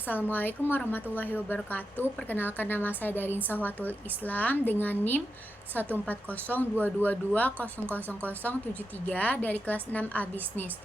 Assalamualaikum warahmatullahi wabarakatuh. Perkenalkan, nama saya Darin Sahwatul Islam dengan NIM 14022200073 dari kelas 6A Bisnis,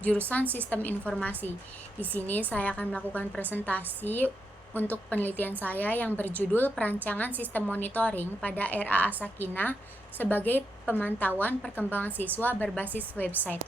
jurusan Sistem Informasi. Di sini saya akan melakukan presentasi untuk penelitian saya yang berjudul Perancangan Sistem Monitoring pada RAA Sakinah sebagai pemantauan perkembangan siswa berbasis website.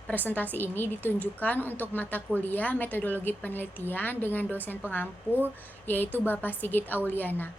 Presentasi ini ditunjukkan untuk mata kuliah Metodologi Penelitian dengan dosen pengampu, yaitu Bapak Sigit Auliana.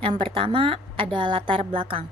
Yang pertama ada latar belakang.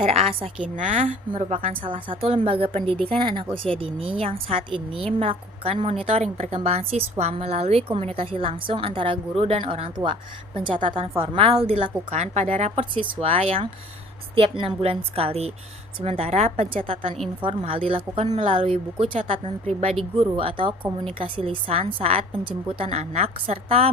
RAA Sakinah merupakan salah satu lembaga pendidikan anak usia dini yang saat ini melakukan monitoring perkembangan siswa melalui komunikasi langsung antara guru dan orang tua. Pencatatan formal dilakukan pada raport siswa yang setiap 6 bulan sekali. Sementara pencatatan informal dilakukan melalui buku catatan pribadi guru atau komunikasi lisan saat penjemputan anak serta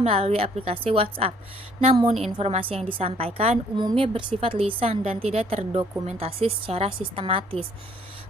melalui aplikasi WhatsApp. Namun informasi yang disampaikan umumnya bersifat lisan dan tidak terdokumentasi secara sistematis.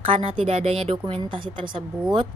Karena tidak adanya dokumentasi tersebut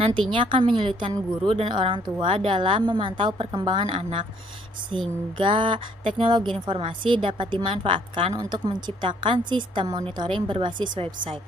nantinya akan menyulitkan guru dan orang tua dalam memantau perkembangan anak, sehingga teknologi informasi dapat dimanfaatkan untuk menciptakan sistem monitoring berbasis website.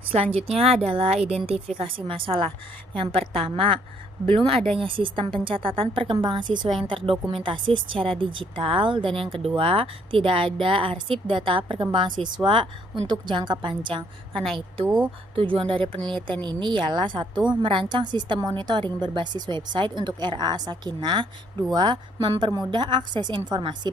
Selanjutnya adalah identifikasi masalah. Yang pertama, belum adanya sistem pencatatan perkembangan siswa yang terdokumentasi secara digital, dan yang kedua, tidak ada arsip data perkembangan siswa untuk jangka panjang. Karena itu, tujuan dari penelitian ini ialah 1. Merancang sistem monitoring berbasis website untuk RAA Sakinah. 2. Mempermudah akses informasi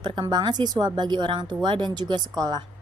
perkembangan siswa bagi orang tua dan juga sekolah.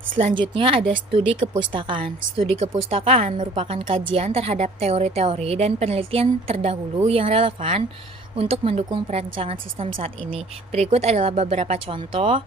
Selanjutnya ada studi kepustakaan. Studi kepustakaan merupakan kajian terhadap teori-teori dan penelitian terdahulu yang relevan untuk mendukung perancangan sistem saat ini. Berikut adalah beberapa contoh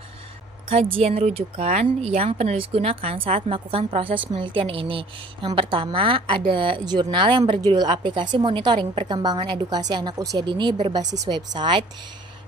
kajian rujukan yang penulis gunakan saat melakukan proses penelitian ini. Yang pertama, ada jurnal yang berjudul Aplikasi Monitoring Perkembangan Edukasi Anak Usia Dini Berbasis Website,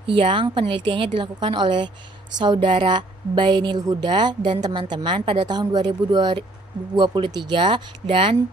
yang penelitiannya dilakukan oleh Saudara Bainil Huda dan teman-teman pada tahun 2023, dan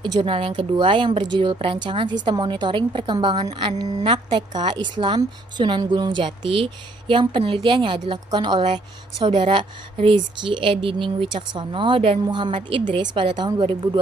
jurnal yang kedua yang berjudul Perancangan Sistem Monitoring Perkembangan Anak TK Islam Sunan Gunung Jati, yang penelitiannya dilakukan oleh Saudara Rizky Edining Wicaksono dan Muhammad Idris pada tahun 2022.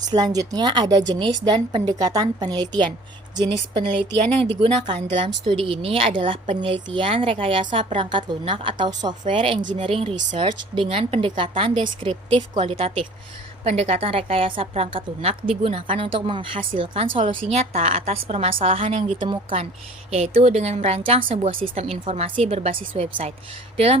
Selanjutnya ada jenis dan pendekatan penelitian. Jenis penelitian yang digunakan dalam studi ini adalah penelitian rekayasa perangkat lunak atau software engineering research dengan pendekatan deskriptif kualitatif. Pendekatan rekayasa perangkat lunak digunakan untuk menghasilkan solusi nyata atas permasalahan yang ditemukan, yaitu dengan merancang sebuah sistem informasi berbasis website. Dalam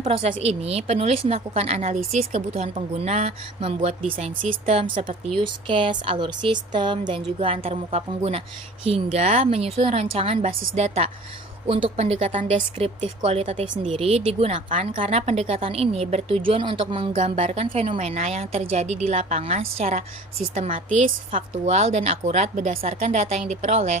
proses ini, penulis melakukan analisis kebutuhan pengguna, membuat desain sistem seperti use case, alur sistem, dan juga antarmuka pengguna, hingga menyusun rancangan basis data. Untuk pendekatan deskriptif kualitatif sendiri digunakan karena pendekatan ini bertujuan untuk menggambarkan fenomena yang terjadi di lapangan secara sistematis, faktual, dan akurat berdasarkan data yang diperoleh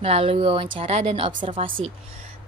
melalui wawancara dan observasi.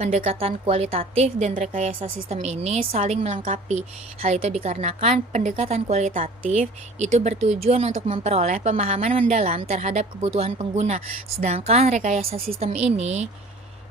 Pendekatan kualitatif dan rekayasa sistem ini saling melengkapi. Hal itu dikarenakan pendekatan kualitatif itu bertujuan untuk memperoleh pemahaman mendalam terhadap kebutuhan pengguna, sedangkan rekayasa sistem ini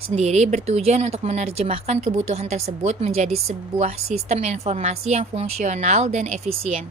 sendiri bertujuan untuk menerjemahkan kebutuhan tersebut menjadi sebuah sistem informasi yang fungsional dan efisien.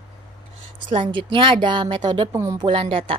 Selanjutnya ada metode pengumpulan data.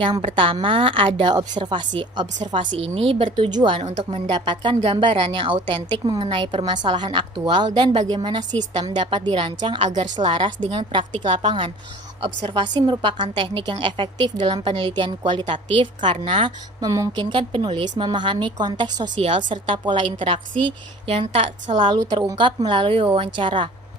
Yang pertama ada observasi. Observasi ini bertujuan untuk mendapatkan gambaran yang autentik mengenai permasalahan aktual dan bagaimana sistem dapat dirancang agar selaras dengan praktik lapangan. Observasi merupakan teknik yang efektif dalam penelitian kualitatif karena memungkinkan penulis memahami konteks sosial serta pola interaksi yang tak selalu terungkap melalui wawancara.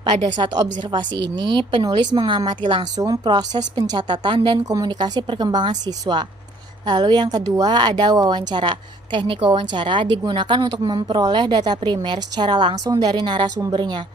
Pada saat observasi ini, penulis mengamati langsung proses pencatatan dan komunikasi perkembangan siswa. Lalu yang kedua ada wawancara. Teknik wawancara digunakan untuk memperoleh data primer secara langsung dari narasumbernya,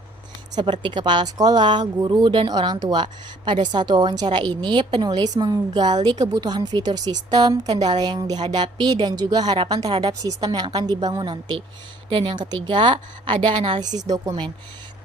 seperti kepala sekolah, guru, dan orang tua. Pada saat wawancara ini, penulis menggali kebutuhan fitur sistem, kendala yang dihadapi, dan juga harapan terhadap sistem yang akan dibangun nanti. Dan yang ketiga, ada analisis dokumen.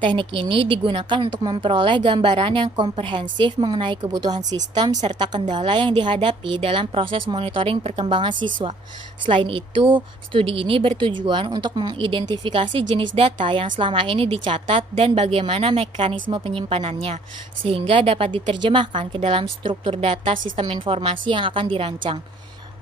Teknik ini digunakan untuk memperoleh gambaran yang komprehensif mengenai kebutuhan sistem serta kendala yang dihadapi dalam proses monitoring perkembangan siswa. Selain itu, studi ini bertujuan untuk mengidentifikasi jenis data yang selama ini dicatat dan bagaimana mekanisme penyimpanannya, sehingga dapat diterjemahkan ke dalam struktur data sistem informasi yang akan dirancang.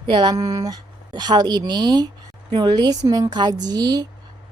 Dalam hal ini, penulis mengkaji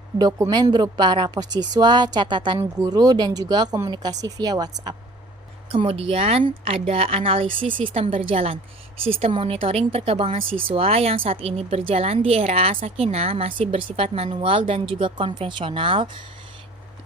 dokumen berupa rapor siswa, catatan guru, dan juga komunikasi via WhatsApp. Kemudian ada analisis sistem berjalan. Sistem monitoring perkembangan siswa yang saat ini berjalan di RAA Sakinah masih bersifat manual dan juga konvensional,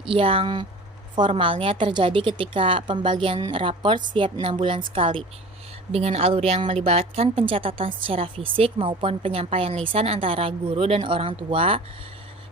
yang formalnya terjadi ketika pembagian rapor setiap 6 bulan sekali. Dengan alur yang melibatkan pencatatan secara fisik maupun penyampaian lisan antara guru dan orang tua,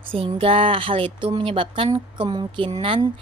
sehingga hal itu menyebabkan kemungkinan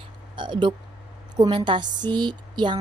dokumentasi yang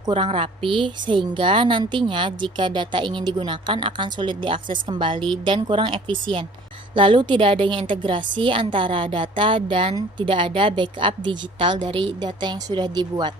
kurang rapi, sehingga nantinya jika data ingin digunakan akan sulit diakses kembali dan kurang efisien. Lalu tidak adanya integrasi antara data dan tidak ada backup digital dari data yang sudah dibuat.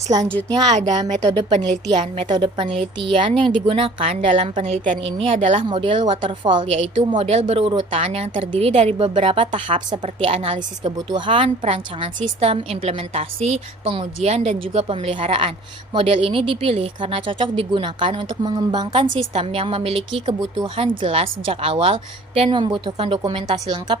Selanjutnya ada metode penelitian. Metode penelitian yang digunakan dalam penelitian ini adalah model waterfall, yaitu model berurutan yang terdiri dari beberapa tahap seperti analisis kebutuhan, perancangan sistem, implementasi, pengujian, dan juga pemeliharaan. Model ini dipilih karena cocok digunakan untuk mengembangkan sistem yang memiliki kebutuhan jelas sejak awal dan membutuhkan dokumentasi lengkap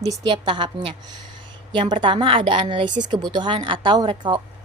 di setiap tahapnya. Yang pertama ada analisis kebutuhan atau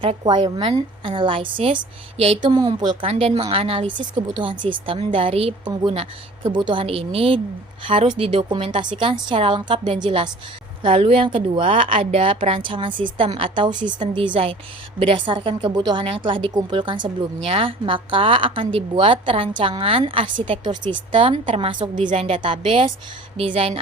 requirement analysis, yaitu mengumpulkan dan menganalisis kebutuhan sistem dari pengguna. Kebutuhan ini harus didokumentasikan secara lengkap dan jelas. Lalu yang kedua ada perancangan sistem atau sistem design. Berdasarkan kebutuhan yang telah dikumpulkan sebelumnya, maka akan dibuat rancangan arsitektur sistem termasuk desain database, desain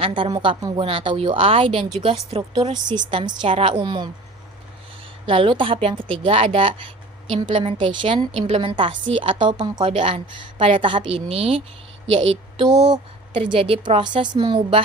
antarmuka pengguna atau UI, dan juga struktur sistem secara umum. Lalu tahap yang ketiga ada implementasi atau pengkodean. Pada tahap ini yaitu terjadi proses mengubah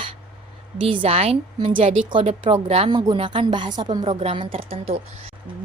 desain menjadi kode program menggunakan bahasa pemrograman tertentu.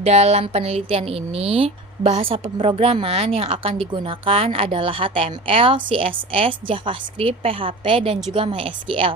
Dalam penelitian ini, bahasa pemrograman yang akan digunakan adalah HTML, CSS, JavaScript, PHP, dan juga MySQL.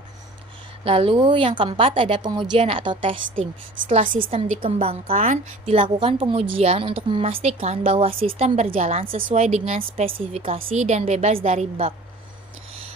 Lalu yang keempat ada pengujian atau testing. Setelah sistem dikembangkan, dilakukan pengujian untuk memastikan bahwa sistem berjalan sesuai dengan spesifikasi dan bebas dari bug.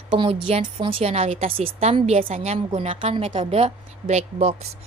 Pengujian fungsionalitas sistem biasanya menggunakan metode black box.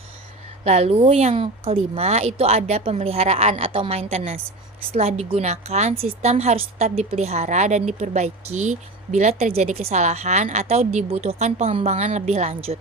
Lalu yang kelima itu ada pemeliharaan atau maintenance. Setelah digunakan, sistem harus tetap dipelihara dan diperbaiki bila terjadi kesalahan atau dibutuhkan pengembangan lebih lanjut.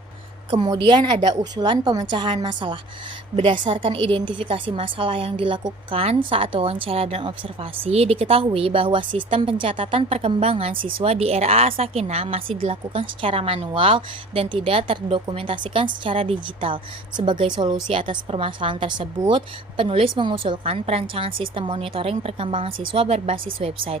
Kemudian ada usulan pemecahan masalah. Berdasarkan identifikasi masalah yang dilakukan saat wawancara dan observasi, diketahui bahwa sistem pencatatan perkembangan siswa di RAA Sakinah masih dilakukan secara manual dan tidak terdokumentasikan secara digital. Sebagai solusi atas permasalahan tersebut, penulis mengusulkan perancangan sistem monitoring perkembangan siswa berbasis website.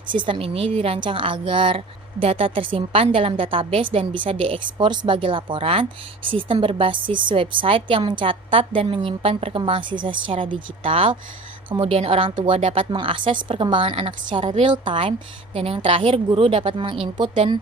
Sistem ini dirancang agar data tersimpan dalam database dan bisa diekspor sebagai laporan. Sistem berbasis website yang mencatat dan menyimpan perkembangan siswa secara digital. Kemudian orang tua dapat mengakses perkembangan anak secara real time. Dan yang terakhir, guru dapat menginput dan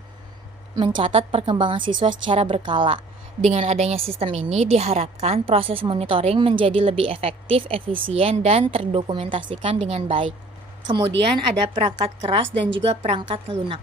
mencatat perkembangan siswa secara berkala. Dengan adanya sistem ini, diharapkan proses monitoring menjadi lebih efektif, efisien, dan terdokumentasikan dengan baik. Kemudian ada perangkat keras dan juga perangkat lunak.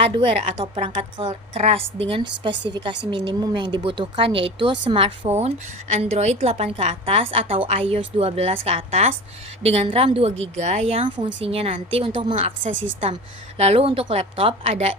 Hardware atau perangkat keras dengan spesifikasi minimum yang dibutuhkan yaitu smartphone Android 8 ke atas atau iOS 12 ke atas dengan RAM 2 GB yang fungsinya nanti untuk mengakses sistem. Lalu untuk laptop ada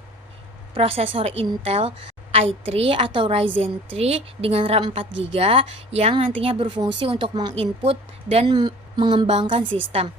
prosesor Intel i3 atau Ryzen 3 dengan RAM 4 GB yang nantinya berfungsi untuk menginput dan mengembangkan sistem.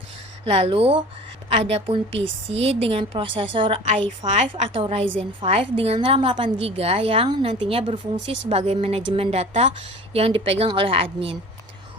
Lalu ada pun PC dengan prosesor i5 atau Ryzen 5 dengan RAM 8 GB yang nantinya berfungsi sebagai manajemen data yang dipegang oleh admin.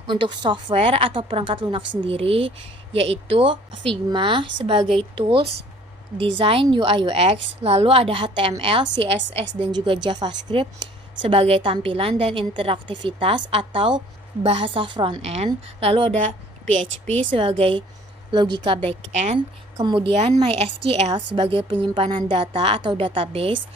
Untuk software atau perangkat lunak sendiri yaitu Figma sebagai tools desain UI UX, lalu ada HTML, CSS dan juga JavaScript sebagai tampilan dan interaktivitas atau bahasa front end, lalu ada PHP sebagai logika back end, kemudian MySQL sebagai penyimpanan data atau database,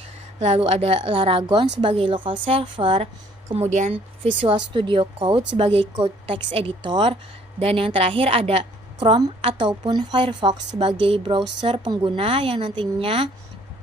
lalu ada Laragon sebagai local server, kemudian Visual Studio Code sebagai code text editor, dan yang terakhir ada Chrome ataupun Firefox sebagai browser pengguna yang nantinya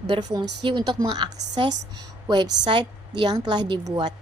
berfungsi untuk mengakses website yang telah dibuat.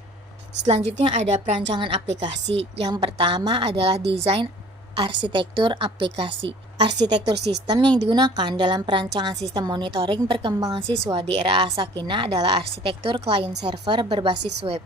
Selanjutnya ada perancangan aplikasi. Yang pertama adalah desain arsitektur aplikasi. Arsitektur sistem yang digunakan dalam perancangan sistem monitoring perkembangan siswa di era Sakinah adalah arsitektur client-server berbasis web.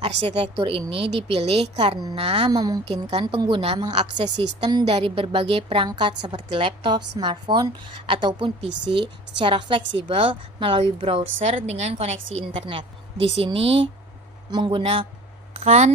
Arsitektur ini dipilih karena memungkinkan pengguna mengakses sistem dari berbagai perangkat seperti laptop, smartphone, ataupun PC secara fleksibel melalui browser dengan koneksi internet. Di sini menggunakan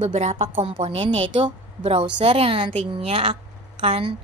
beberapa komponen, yaitu browser yang nantinya akan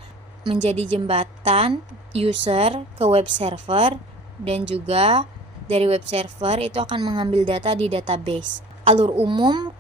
menjadi jembatan user ke web server, dan juga dari web server itu akan mengambil data di database. Alur umum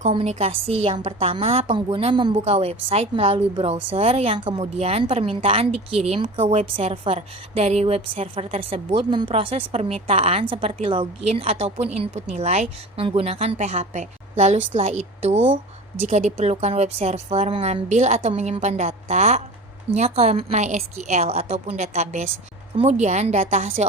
komunikasi yang pertama, pengguna membuka website melalui browser yang kemudian permintaan dikirim ke web server. Dari web server tersebut memproses permintaan seperti login ataupun input nilai menggunakan PHP. Lalu setelah itu, jika diperlukan web server mengambil atau menyimpan datanya ke MySQL ataupun database. Kemudian data hasil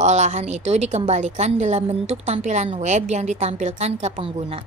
olahan itu dikembalikan dalam bentuk tampilan web yang ditampilkan ke pengguna.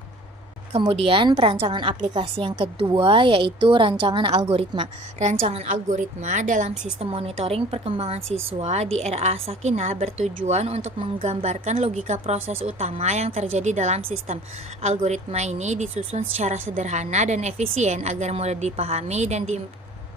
Kemudian perancangan aplikasi yang kedua yaitu rancangan algoritma. Rancangan algoritma dalam sistem monitoring perkembangan siswa di era Sakinah bertujuan untuk menggambarkan logika proses utama yang terjadi dalam sistem. Algoritma ini disusun secara sederhana dan efisien agar mudah dipahami dan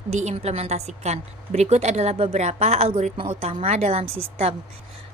diimplementasikan. Berikut adalah beberapa algoritma utama dalam sistem.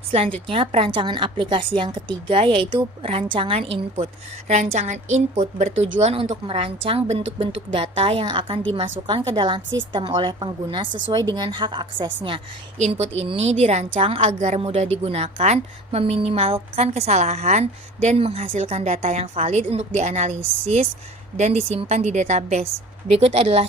Selanjutnya, perancangan aplikasi yang ketiga yaitu rancangan input. Rancangan input bertujuan untuk merancang bentuk-bentuk data yang akan dimasukkan ke dalam sistem oleh pengguna sesuai dengan hak aksesnya. Input ini dirancang agar mudah digunakan, meminimalkan kesalahan, dan menghasilkan data yang valid untuk dianalisis dan disimpan di database. Berikut adalah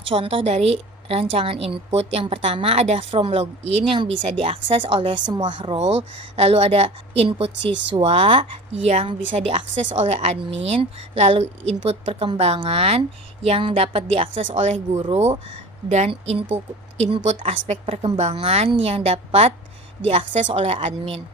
contoh dari rancangan input. Yang pertama ada from login yang bisa diakses oleh semua role, lalu ada input siswa yang bisa diakses oleh admin, lalu input perkembangan yang dapat diakses oleh guru, dan input aspek perkembangan yang dapat diakses oleh admin.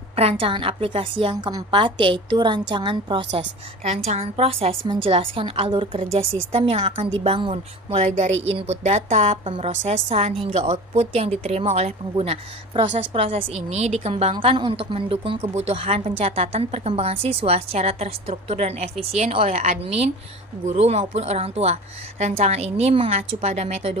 Perancangan aplikasi yang keempat yaitu rancangan proses. Rancangan proses menjelaskan alur kerja sistem yang akan dibangun, mulai dari input data, pemrosesan, hingga output yang diterima oleh pengguna. Proses-proses ini dikembangkan untuk mendukung kebutuhan pencatatan perkembangan siswa secara terstruktur dan efisien oleh admin, guru, maupun orang tua. Rancangan ini mengacu pada metode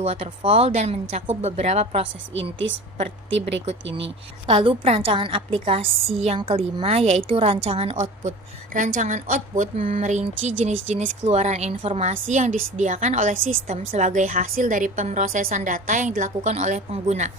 waterfall dan mencakup beberapa proses inti seperti berikut ini. Lalu perancangan aplikasi yang kelima yaitu rancangan output. Rancangan output merinci jenis-jenis keluaran informasi yang disediakan oleh sistem sebagai hasil dari pemrosesan data yang dilakukan oleh pengguna.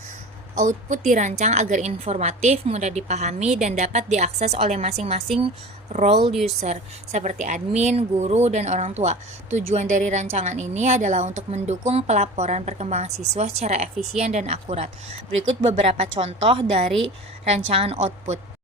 Output dirancang agar informatif, mudah dipahami, dan dapat diakses oleh masing-masing role user seperti admin, guru, dan orang tua. Tujuan dari rancangan ini adalah untuk mendukung pelaporan perkembangan siswa secara efisien dan akurat. Berikut beberapa contoh dari rancangan output.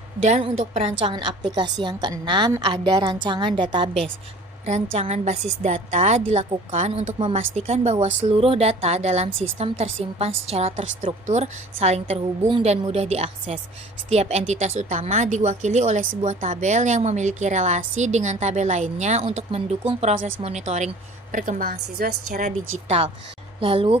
Dan untuk perancangan aplikasi yang keenam ada rancangan database. Rancangan basis data dilakukan untuk memastikan bahwa seluruh data dalam sistem tersimpan secara terstruktur, saling terhubung, dan mudah diakses. Setiap entitas utama diwakili oleh sebuah tabel yang memiliki relasi dengan tabel lainnya untuk mendukung proses monitoring perkembangan siswa secara digital. Lalu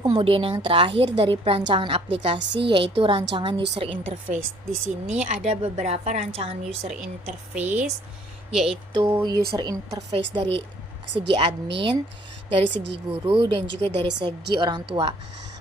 kemudian yang terakhir dari perancangan aplikasi yaitu rancangan user interface. Di sini ada beberapa rancangan user interface, yaitu user interface dari segi admin, dari segi guru, dan juga dari segi orang tua.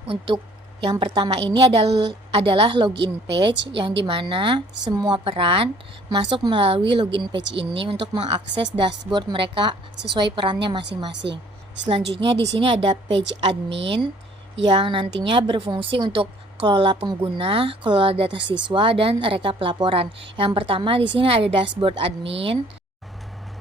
Untuk yang pertama ini adalah login page, yang dimana semua peran masuk melalui login page ini untuk mengakses dashboard mereka sesuai perannya masing-masing. Selanjutnya di sini ada page admin yang nantinya berfungsi untuk kelola pengguna, kelola data siswa, dan rekap laporan. Yang pertama di sini ada dashboard admin.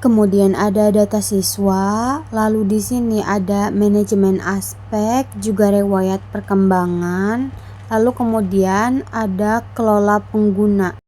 Kemudian ada data siswa, lalu di sini ada manajemen aspek, juga riwayat perkembangan, lalu kemudian ada kelola pengguna.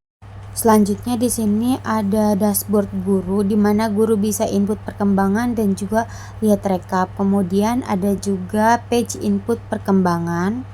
Selanjutnya di sini ada dashboard guru di mana guru bisa input perkembangan dan juga lihat rekap. Kemudian ada juga page input perkembangan.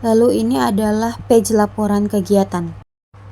Lalu ini adalah page laporan kegiatan.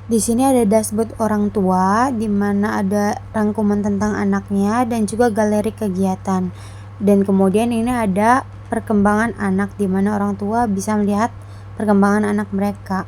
Di sini ada dashboard orang tua di mana ada rangkuman tentang anaknya dan juga galeri kegiatan. Dan kemudian ini ada perkembangan anak di mana orang tua bisa melihat perkembangan anak mereka.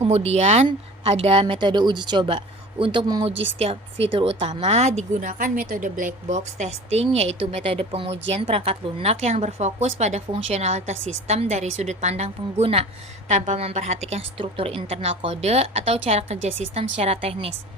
Kemudian ada metode uji coba. Untuk menguji setiap fitur utama digunakan metode black box testing, yaitu metode pengujian perangkat lunak yang berfokus pada fungsionalitas sistem dari sudut pandang pengguna tanpa memperhatikan struktur internal kode atau cara kerja sistem secara teknis.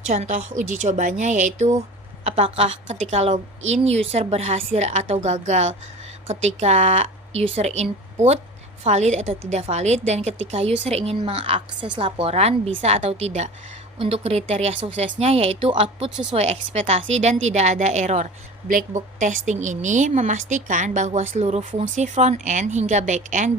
Contoh uji cobanya yaitu apakah ketika login user berhasil atau gagal, ketika user input valid atau tidak valid, dan ketika user ingin mengakses laporan bisa atau tidak. Untuk kriteria suksesnya yaitu output sesuai ekspektasi dan tidak ada error. Black box testing ini memastikan bahwa seluruh fungsi front end hingga back end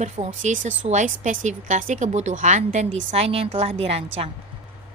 berfungsi sesuai spesifikasi kebutuhan dan desain yang telah dirancang.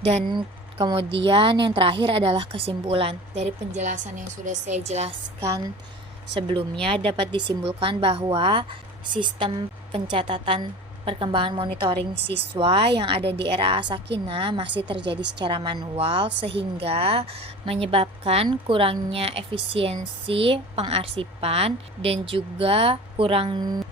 Dan kemudian yang terakhir adalah kesimpulan. Dari penjelasan yang sudah saya jelaskan sebelumnya dapat disimpulkan bahwa sistem pencatatan perkembangan monitoring siswa yang ada di era Asakina masih terjadi secara manual sehingga menyebabkan kurangnya efisiensi pengarsipan dan juga kurang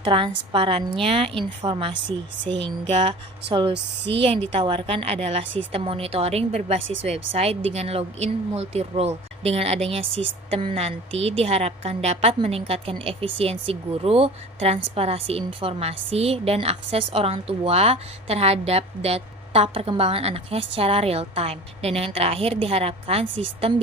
transparannya informasi, sehingga solusi yang ditawarkan adalah sistem monitoring berbasis website dengan login multi-role. Dengan adanya sistem nanti diharapkan dapat meningkatkan efisiensi guru, transparansi informasi, dan akses orang tua terhadap data perkembangan anaknya secara real time. Dan yang terakhir diharapkan sistem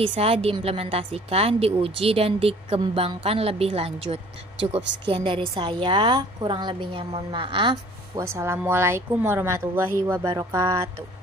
bisa diimplementasikan, diuji, dan dikembangkan lebih lanjut. Cukup sekian dari saya, kurang lebihnya mohon maaf. Wassalamualaikum warahmatullahi wabarakatuh.